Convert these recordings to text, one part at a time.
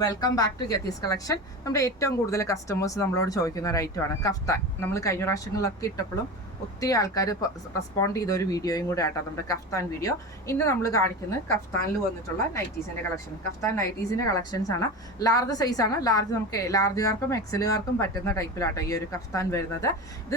Welcome back to Geethi's collection. നമ്മുടെ ഏറ്റവും കൂടുതൽ കസ്റ്റമേഴ്സ് നമ്മളോട് ചോദിക്കുന്ന ഒരു ഐറ്റമാണ് കഫ്താൻ. നമ്മൾ കഴിഞ്ഞ പ്രാവശ്യങ്ങളിലൊക്കെ ഇട്ടപ്പോഴും ഒത്തിരി ആൾക്കാർ റെസ്പോണ്ട് ചെയ്ത ഒരു വീഡിയോയും കൂടെ ആട്ടോ നമ്മുടെ കഫ്താൻ വീഡിയോ. ഇന്ന് നമ്മൾ കാണിക്കുന്നത് കഫ്താനിൽ വന്നിട്ടുള്ള നൈറ്റീസിൻ്റെ കളക്ഷൻ. കഫ്താൻ നൈറ്റീസിൻ്റെ കളക്ഷൻസ് ആണ്. ലാർജ് സൈസാണ്. നമുക്ക് ലാർജുകാർക്കും എക്സലുകാർക്കും പറ്റുന്ന ടൈപ്പിലാട്ടോ ഈ ഒരു കഫ്താൻ വരുന്നത്. ഇത്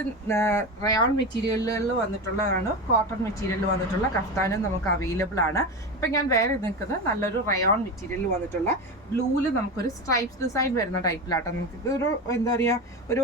റയോൺ മെറ്റീരിയലുകളിൽ വന്നിട്ടുള്ളതാണ്. കോട്ടൺ മെറ്റീരിയലിൽ വന്നിട്ടുള്ള കഫ്താനും നമുക്ക് അവൈലബിൾ ആണ്. ഇപ്പം ഞാൻ വേറെ നിൽക്കുന്നത് നല്ലൊരു റയോൺ മെറ്റീരിയലിൽ വന്നിട്ടുള്ള ബ്ലൂവിൽ നമുക്കൊരു സ്ട്രൈപ്സ് ഡിസൈൻ വരുന്ന ടൈപ്പിലാട്ടോ. നമുക്ക് ഒരു എന്താ പറയുക, ഒരു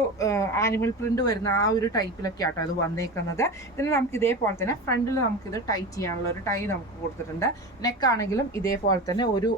ആനിമൽ പ്രിന്റ് വരുന്ന ആ ഒരു ടൈപ്പിലൊക്കെ ആട്ടോ അത് വന്നേക്കുന്നത്. ഇതിന് നമുക്ക് ഇതേപോലെ തന്നെ ഫ്രണ്ടിൽ നമുക്കിത് ടൈറ്റ് ചെയ്യാനുള്ള ഒരു ടൈ നമുക്ക് കൊടുത്തിട്ടുണ്ട്. നെക്കാണെങ്കിലും ഇതേപോലെ തന്നെ ഒരു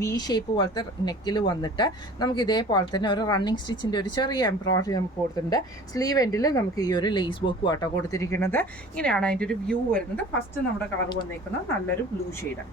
വി ഷേപ്പ് പോലത്തെ നെക്കിൽ വന്നിട്ട് നമുക്ക് ഇതേപോലെ തന്നെ ഒരു റണ്ണിങ് സ്റ്റിച്ചിൻ്റെ ഒരു ചെറിയ എംബ്രോയിഡറി നമുക്ക് കൊടുത്തിട്ടുണ്ട്. സ്ലീവ് എൻഡിൽ നമുക്ക് ഈ ഒരു ലേസ് വർക്കും ആട്ടോ കൊടുത്തിരിക്കുന്നത്. ഇങ്ങനെയാണ് അതിൻ്റെ ഒരു വ്യൂ വരുന്നത്. ഫസ്റ്റ് നമ്മുടെ കളർ വന്നേക്കുന്നത് നല്ലൊരു ബ്ലൂ ഷെയ്ഡാണ്.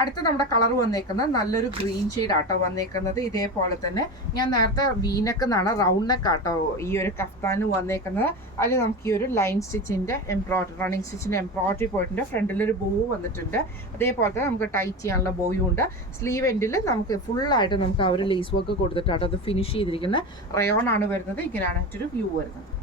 അടുത്ത നമ്മുടെ കളർ വന്നേക്കുന്നത് നല്ലൊരു ഗ്രീൻ ഷെയ്ഡ് ആട്ടോ വന്നേക്കുന്നത്. ഇതേപോലെ തന്നെ ഞാൻ നേരത്തെ വീനെക്ക് എന്നാണ് റൗണ്ട് നെക്ക് ആട്ടോ ഈ ഒരു കഫ്താന് വന്നേക്കുന്നത്. അതിൽ നമുക്ക് ഈ ഒരു ലൈൻ സ്റ്റിച്ചിൻ്റെ എംബ്രോയിഡറി, റണ്ണിങ് സ്റ്റിച്ചിൻ്റെ എംബ്രോയിഡറി പോയിട്ടുണ്ട്. ഫ്രണ്ടിലൊരു ബോ വന്നിട്ടുണ്ട്. അതേപോലെ തന്നെ നമുക്ക് ടൈറ്റ് ചെയ്യാനുള്ള ബോയും ഉണ്ട്. സ്ലീവ് എൻഡിൽ നമുക്ക് ഫുള്ളായിട്ട് നമുക്ക് ആ ഒരു ലേസ് വർക്ക് കൊടുത്തിട്ടാട്ടോ അത് ഫിനിഷ് ചെയ്തിരിക്കുന്നത്. റയോൺ ആണ് വരുന്നത്. ഇങ്ങനെയാണ് ഒരു വ്യൂ വരുന്നത്.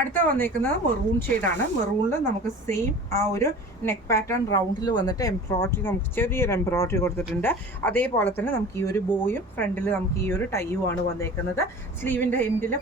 അടുത്ത വന്നേക്കുന്നത് മെറൂൺ ഷെയ്ഡാണ്. മെറൂണിൽ നമുക്ക് സെയിം ആ ഒരു നെക്ക് പാറ്റേൺ റൗണ്ടിൽ വന്നിട്ട് എംബ്രോയിഡറി, നമുക്ക് ചെറിയൊരു എംബ്രോയിഡറി കൊടുത്തിട്ടുണ്ട്. അതേപോലെ തന്നെ നമുക്ക് ഈ ഒരു ബോയും ഫ്രണ്ടിൽ നമുക്ക് ഈ ഒരു ടൈയുമാണ് വന്നേക്കുന്നത്. സ്ലീവിൻ്റെ എൻഡിൽ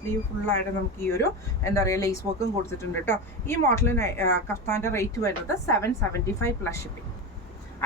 സ്ലീവ് ഫുള്ളായിട്ട് നമുക്ക് ഈ ഒരു എന്താ പറയുക ലേസ് വർക്കും കൊടുത്തിട്ടുണ്ട് കേട്ടോ. ഈ മോഡലിന് കഫ്താൻ്റെ റേറ്റ് വരുന്നത് 775 പ്ലസ് ഷിപ്പിംഗ്.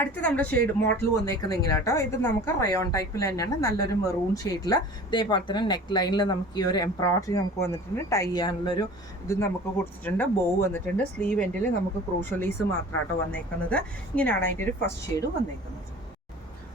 അടുത്ത നമ്മുടെ ഷെയ്ഡ് മോഡൽ വന്നേക്കുന്നത് ഇങ്ങനെ കേട്ടോ. ഇത് നമുക്ക് റയോൺ ടൈപ്പിൽ തന്നെയാണ്. നല്ലൊരു മെറൂൺ ഷെയ്ഡിൽ ഇതേപോലെ തന്നെ നെക്ക് ലൈനിൽ നമുക്ക് ഈ ഒരു എംബ്രോയിഡറി നമുക്ക് വന്നിട്ടുണ്ട്. ടൈ ചെയ്യാനുള്ളൊരു ഇത് നമുക്ക് കൊടുത്തിട്ടുണ്ട്. ബോ വന്നിട്ടുണ്ട്. സ്ലീവ് എൻഡിൽ നമുക്ക് ക്രൂഷ്യൽ ലേസ് മാത്രമാട്ടോ വന്നേക്കുന്നത്. ഇങ്ങനെയാണ് അതിൻ്റെ ഒരു ഫസ്റ്റ് ഷെയ്ഡ് വന്നേക്കുന്നത്.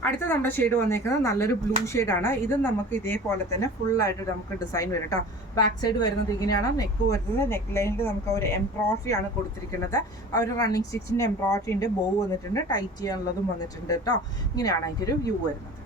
അടുത്ത നമ്മുടെ ഷെയ്ഡ് വന്നേക്കുന്നത് നല്ലൊരു ബ്ലൂ ഷെയ്ഡാണ്. ഇത് നമുക്ക് ഇതേപോലെ തന്നെ ഫുള്ളായിട്ട് നമുക്ക് ഡിസൈൻ വരും കേട്ടോ. ബാക്ക് സൈഡ് വരുന്നത് ഇങ്ങനെയാണ്. നെക്ക് വരുന്നത് നെക്ക് ലൈനിൽ നമുക്ക് ഒരു എംബ്രോയിഡറി ആണ് കൊടുത്തിരിക്കുന്നത്. ആ ഒരു റണ്ണിങ് സ്റ്റിച്ചിൻ്റെ എംബ്രോയിഡറിൻ്റെ ബോ വന്നിട്ടുണ്ട്. ടൈറ്റ് ചെയ്യാനുള്ളതും വന്നിട്ടുണ്ട് കേട്ടോ. ഇങ്ങനെയാണ് അതിൻ്റെ ഒരു വ്യൂ വരുന്നത്.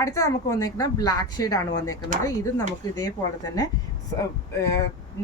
അടുത്ത നമുക്ക് വന്നേക്കുന്നത് ബ്ലാക്ക് ഷെയ്ഡാണ് വന്നേക്കുന്നത്. ഇത് നമുക്ക് ഇതേപോലെ തന്നെ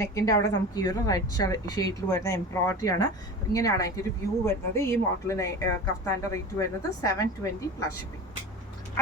നെക്കിൻ്റെ അവിടെ നമുക്ക് ഈ ഒരു റെഡ് ഷെയ്ഡിൽ വരുന്ന എംബ്രോയിഡറി ആണ്. ഇങ്ങനെയാണ് അതിൻ്റെ ഒരു വ്യൂ വരുന്നത്. ഈ മോഡലിന് കഫ്താൻ്റെ റേറ്റ് വരുന്നത് 720 പ്ലസ് ഷിപ്പിംഗ്.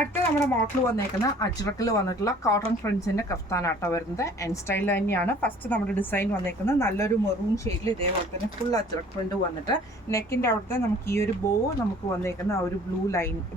അടുത്ത നമ്മുടെ മോഡൽ വന്നേക്കുന്ന അജ്രക്കിൽ വന്നിട്ടുള്ള കോട്ടൺ ഫ്രണ്ട്സിൻ്റെ കഫ്താനാട്ടോ വരുന്നത്. എൻ സ്റ്റൈൽ തന്നെയാണ്. ഫസ്റ്റ് നമ്മുടെ ഡിസൈൻ വന്നേക്കുന്നത് നല്ലൊരു മെറൂൺ ഷെയ്ഡിൽ ഇതേപോലെ തന്നെ ഫുൾ അജ്രക് പ്രിന്റ് വന്നിട്ട് നെക്കിൻ്റെ അവിടുത്തെ നമുക്ക് ഈ ഒരു ബോ നമുക്ക് വന്നേക്കുന്ന ആ ഒരു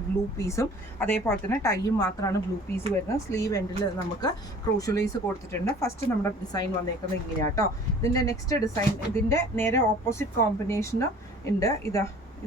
ബ്ലൂ പീസും അതേപോലെ തന്നെ ടൈയും മാത്രമാണ് ബ്ലൂ പീസ് വരുന്നത്. സ്ലീവ് എൻഡിൽ നമുക്ക് ക്രൂഷ്യലൈസ് കൊടുത്തിട്ടുണ്ട്. ഫസ്റ്റ് നമ്മുടെ ഡിസൈൻ വന്നേക്കുന്നത് ഇങ്ങനെയാട്ടോ. ഇതിൻ്റെ നെക്സ്റ്റ് ഡിസൈൻ ഇതിൻ്റെ നേരെ ഓപ്പോസിറ്റ് കോമ്പിനേഷന് ഉണ്ട്.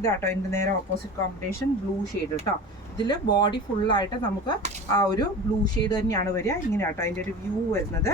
ഇതാട്ടോ ഇതിൻ്റെ നേരെ ഓപ്പോസിറ്റ് കോമ്പിനേഷൻ ബ്ലൂ ഷെയ്ഡ് കേട്ടോ. ഇതിൽ ബോഡി ഫുള്ളായിട്ട് നമുക്ക് ആ ഒരു ബ്ലൂ ഷെയ്ഡ് തന്നെയാണ് വരിക. ഇങ്ങനെയാട്ടോ അതിൻ്റെ ഒരു വ്യൂ വരുന്നത്.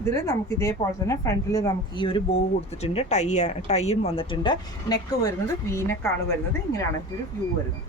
ഇതിൽ നമുക്ക് ഇതേപോലെ തന്നെ ഫ്രണ്ടിൽ നമുക്ക് ഈ ഒരു ബോ കൊടുത്തിട്ടുണ്ട്. ടൈയും വന്നിട്ടുണ്ട്. നെക്ക് വരുന്നത് വീനെക്കാണ് വരുന്നത്. ഇങ്ങനെയാണ് അതിൻ്റെ ഒരു വ്യൂ വരുന്നത്.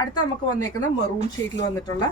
അടുത്ത നമുക്ക് വന്നേക്കുന്ന മെറൂൺ ഷെയ്ഡിൽ വന്നിട്ടുള്ള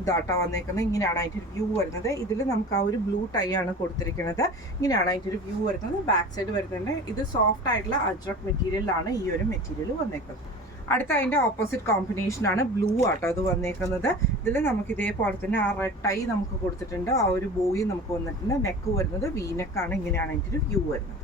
ഇതാട്ടോ വന്നേക്കുന്നത്. ഇങ്ങനെയാണ് അതിൻ്റെ ഒരു വ്യൂ വരുന്നത്. ഇതിൽ നമുക്ക് ആ ഒരു ബ്ലൂ ടൈ ആണ് കൊടുത്തിരിക്കുന്നത്. ഇങ്ങനെയാണ് അതിൻ്റെ ഒരു വ്യൂ വരുന്നത്. ബാക്ക് സൈഡ് വരുന്നുണ്ട്. ഇത് സോഫ്റ്റ് ആയിട്ടുള്ള അജ്രക് മെറ്റീരിയലാണ് ഈ ഒരു മെറ്റീരിയൽ വന്നേക്കുന്നത്. അടുത്ത അതിൻ്റെ ഓപ്പോസിറ്റ് കോമ്പിനേഷനാണ് ബ്ലൂ ആട്ടോ അത് വന്നേക്കുന്നത്. ഇതിൽ നമുക്ക് ഇതേപോലെ തന്നെ ആ റെഡ് ടൈ നമുക്ക് കൊടുത്തിട്ടുണ്ട്. ആ ഒരു ബോയും നമുക്ക് വന്നിട്ടുണ്ട്. നെക്ക് വരുന്നത് വീനെക്കാണ്. ഇങ്ങനെയാണ് അതിൻ്റെ ഒരു വ്യൂ വരുന്നത്.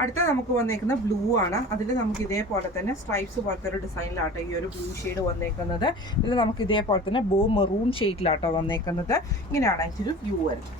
അടുത്ത നമുക്ക് വന്നേക്കുന്ന ബ്ലൂ ആണ്. അതിൽ നമുക്ക് ഇതേപോലെ തന്നെ സ്ട്രൈപ്സ് പോലത്തെ ഒരു ഡിസൈനിലാട്ടോ ഈ ഒരു ബ്ലൂ ഷെയ്ഡ് വന്നേക്കുന്നത്. ഇതിൽ നമുക്ക് ഇതേപോലെ തന്നെ ബോ മെറൂൺ ഷെയ്ഡിലാട്ടോ വന്നേക്കുന്നത്. ഇങ്ങനെയാണ് അതിൻ്റെ ഒരു വ്യൂ വരുന്നത്.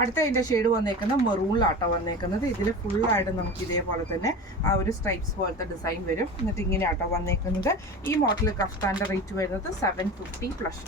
അടുത്ത അതിൻ്റെ ഷെയ്ഡ് വന്നേക്കുന്ന മെറൂണിലാട്ടോ വന്നേക്കുന്നത്. ഇതിൽ ഫുള്ളായിട്ട് നമുക്ക് ഇതേപോലെ തന്നെ ആ ഒരു സ്ട്രൈപ്സ് പോലത്തെ ഡിസൈൻ വരും. എന്നിട്ട് ഇങ്ങനെയാട്ടോ വന്നേക്കുന്നത്. ഈ മോഡൽ കഫ്താൻ്റെ റേറ്റ് വരുന്നത് 750 പ്ലസ്.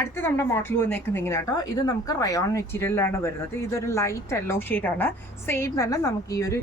അടുത്ത നമ്മുടെ മോഡൽ വന്നേക്കുന്നത് ഇങ്ങനെ കേട്ടോ. ഇത് നമുക്ക് റയോൺ മെറ്റീരിയലിലാണ് വരുന്നത്. ഇതൊരു ലൈറ്റ് യെല്ലോ ഷെയ്ഡാണ്. സെയിം തന്നെ നമുക്ക് ഈ ഒരു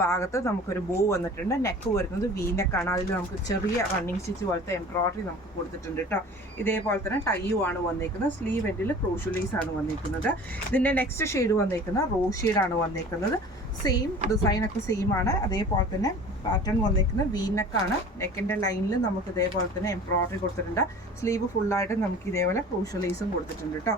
ഭാഗത്ത് നമുക്കൊരു ബോ വന്നിട്ടുണ്ട്. നെക്ക് വരുന്നത് വീനെക്കാണ്. അതിൽ നമുക്ക് ചെറിയ റണ്ണിങ് സ്റ്റിച്ച് പോലത്തെ എംബ്രോയിഡറി നമുക്ക് കൊടുത്തിട്ടുണ്ട് കേട്ടോ. ഇതേപോലെ തന്നെ ടൈയുമാണ് വന്നേക്കുന്നത്. സ്ലീവ് എൻഡിൽ ക്രൂഷ്യലൈസ് ആണ് വന്നേക്കുന്നത്. ഇതിൻ്റെ നെക്സ്റ്റ് ഷെയ്ഡ് വന്നേക്കുന്നത് റോസ് ഷെയ്ഡാണ് വന്നേക്കുന്നത്. സെയിം ഡിസൈനൊക്കെ സെയിം ആണ്. അതേപോലെ തന്നെ പാറ്റേൺ വന്നേക്കുന്നത് വീനെക്കാണ്. നെക്കിൻ്റെ ലൈനിൽ നമുക്ക് ഇതേപോലെ തന്നെ എംബ്രോയിഡറി കൊടുത്തിട്ടുണ്ട്. സ്ലീവ് ഫുള്ളായിട്ട് നമുക്ക് ഇതേപോലെ ക്രൂഷ്യലൈസും കൊടുത്തിട്ടുണ്ട് കേട്ടോ.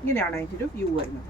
ഇങ്ങനെയാണ് അതിൻ്റെ ഒരു വ്യൂ വരുന്നത്.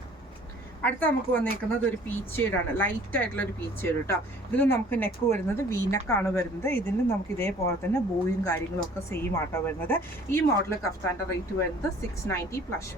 അടുത്ത നമുക്ക് വന്നേക്കുന്നത് ഒരു പീച്ച് ഷെയ്ഡാണ്. ലൈറ്റ് ആയിട്ടുള്ള ഒരു പീച്ച് ഷെയ്ഡ് കേട്ടോ. ഇതിൽ നമുക്ക് നെക്ക് വരുന്നത് വീനെക്കാണ് വരുന്നത്. ഇതിന് നമുക്ക് ഇതേപോലെ തന്നെ ബോയും കാര്യങ്ങളും ഒക്കെ സെയിം ആട്ടോ വരുന്നത്. ഈ മോഡൽ കഫ്താൻ്റെ റേറ്റ് വരുന്നത് 690 പ്ലസ്.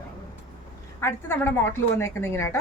അടുത്ത് നമ്മുടെ മോഡൽ വന്നേക്കുന്നത് ഇങ്ങനെ കേട്ടോ,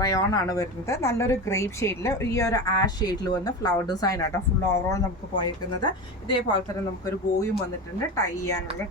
റയോൺ ആണ് വരുന്നത്. നല്ലൊരു ഗ്രേപ്പ് ഷെയ്ഡിൽ ഈ ഒരു ആഷ് ഷെയ്ഡിൽ വന്ന ഫ്ലവർ ഡിസൈൻ ആട്ടോ. ഫുൾ ഓവറോൾ നമുക്ക് പോയിരിക്കുന്നത്. ഇതേപോലെ തന്നെ നമുക്കൊരു ബോയും വന്നിട്ടുണ്ട്, ടൈ ചെയ്യാനുള്ള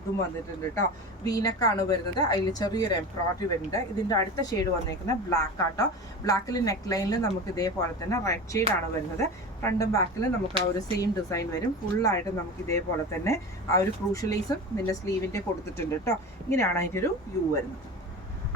ഇതും വന്നിട്ടുണ്ട് കേട്ടോ. വീനക്കാണ് വരുന്നത്, അതിൽ ചെറിയൊരു എംബ്രോയിഡറി വരുന്നുണ്ട്. ഇതിൻ്റെ അടുത്ത ഷെയ്ഡ് വന്നേക്കുന്നത് ബ്ലാക്ക് ആട്ടോ. ബ്ലാക്കിൽ നെക്ക് ലൈനിൽ നമുക്ക് ഇതേപോലെ തന്നെ റെഡ് ഷെയ്ഡാണ് വരുന്നത്. ഫ്രണ്ടും ബാക്കിലും നമുക്ക് ആ ഒരു സെയിം ഡിസൈൻ വരും. ഫുള്ളായിട്ട് നമുക്ക് ഇതേപോലെ തന്നെ ആ ഒരു ക്രൂഷ്യലൈസും ഇതിൻ്റെ സ്ലീവിൻ്റെ കൊടുത്തിട്ടുണ്ട് കേട്ടോ. ഇങ്ങനെയാണ് അതിൻ്റെ ഒരു വ്യൂ വരുന്നത്.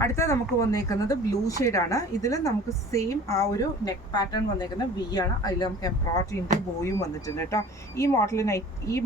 അടുത്ത നമുക്ക് വന്നേക്കുന്നത് ബ്ലൂ ഷെയ്ഡാണ്. ഇതിൽ നമുക്ക് സെയിം ആ ഒരു നെക്ക് പാറ്റേൺ വന്നേക്കുന്ന വി ആണ്. അതിൽ നമുക്ക് എംബ്രോയിഡറിൻ്റെ ബോയും വന്നിട്ടുണ്ട് കേട്ടോ. ഈ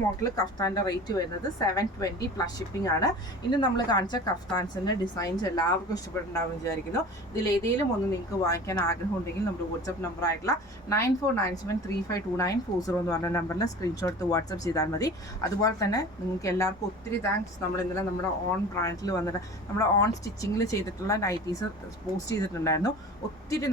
മോഡൽ കഫ്താൻ്റെ റേറ്റ് വരുന്നത് 720 പ്ലസ് ഷിപ്പിംഗ് ആണ്. ഇനി നമ്മൾ കാണിച്ച കഫ്താൻസിൻ്റെ ഡിസൈൻസ് എല്ലാവർക്കും ഇഷ്ടപ്പെട്ടുണ്ടാവുമെന്ന് വിചാരിക്കുന്നു. ഇതിൽ ഏതെങ്കിലും ഒന്ന് നിങ്ങൾക്ക് വാങ്ങിക്കാൻ ആഗ്രഹം ഉണ്ടെങ്കിൽ നമ്മുടെ വാട്സപ്പ് നമ്പർ ആയിട്ടുള്ള 9497352940 എന്ന് പറഞ്ഞ നമ്പറിൽ സ്ക്രീൻഷോട്ട് എടുത്ത് വാട്സപ്പ് ചെയ്താൽ മതി. അതുപോലെ തന്നെ നിങ്ങൾക്ക് എല്ലാവർക്കും ഒത്തിരി താങ്ക്സ്. നമ്മൾ ഇന്നലെ നമ്മുടെ ഓൺ ബ്രാൻഡിൽ വന്നിട്ട് നമ്മുടെ ഓൺ സ്റ്റിച്ചിങ്ങിൽ ചെയ്തിട്ടുള്ള നൈറ്റീസ് പോസ്റ്റ് ചെയ്തിട്ടുണ്ടായിരുന്നു. ഒത്തിരി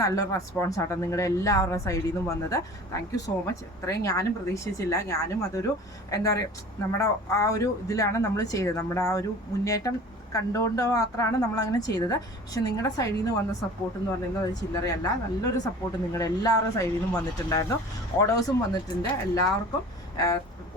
നല്ലൊരു റെസ്പോൺസ് ആട്ടോ നിങ്ങളുടെ എല്ലാവരുടെ സൈഡിൽ നിന്നും വന്നത്. Thank you so much. ഇത്രയും ഞാനും പ്രതീക്ഷിച്ചില്ല. ഞാനും അതൊരു എന്താ പറയുക, നമ്മുടെ ആ ഒരു ഇതിലാണ് നമ്മൾ ചെയ്തത്. നമ്മുടെ ആ ഒരു മുന്നേറ്റം കണ്ടുകൊണ്ട് മാത്രമാണ് നമ്മളങ്ങനെ ചെയ്തത്. പക്ഷെ നിങ്ങളുടെ സൈഡിൽ നിന്ന് വന്ന സപ്പോർട്ട് എന്ന് പറയുന്നത് അത് ചില്ലറയല്ല. നല്ലൊരു സപ്പോർട്ട് നിങ്ങളുടെ എല്ലാവരുടെ സൈഡിൽ നിന്നും വന്നിട്ടുണ്ടായിരുന്നു. ഓർഡേഴ്സും വന്നിട്ടുണ്ട്. എല്ലാവർക്കും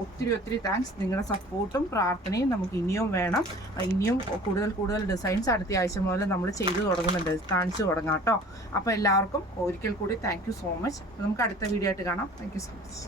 ഒത്തിരി താങ്ക്സ്. നിങ്ങളുടെ സപ്പോർട്ടും പ്രാർത്ഥനയും നമുക്ക് ഇനിയും വേണം. ഇനിയും കൂടുതൽ ഡിസൈൻസ് അടുത്ത ആഴ്ച മുതൽ നമ്മൾ ചെയ്തു തുടങ്ങുന്നുണ്ട്, കാണിച്ചു തുടങ്ങാം കേട്ടോ. അപ്പോൾ എല്ലാവർക്കും ഒരിക്കൽ കൂടി താങ്ക് യു സോ മച്ച്. നമുക്ക് അടുത്ത വീഡിയോ ആയിട്ട് കാണാം. Thank you so much.